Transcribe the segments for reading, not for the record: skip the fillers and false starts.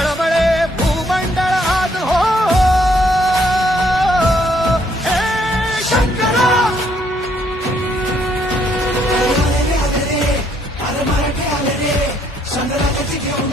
तळमळे भूमंडळ आज हो हे शंकरा. अरे मराठी आले रे शंकराची घेऊन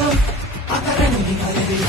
आता रणू निघाले रे.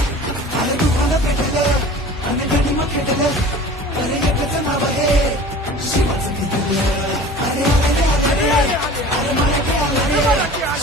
अरे दुकानं पेटलं आणि गणिम खेटलं. अरे एकच नाव आहे शिवाचं घेतलं. अरे आले रे अरे मराठी आले रे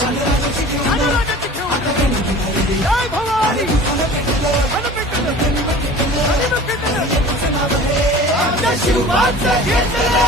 शंकराची घेऊन आता रणू निघाले रे. जय भवानी. दुकानं पेटलं गणिम पेटलं. एकच नाव आहे आमच्या शिवबाचं घेतलं.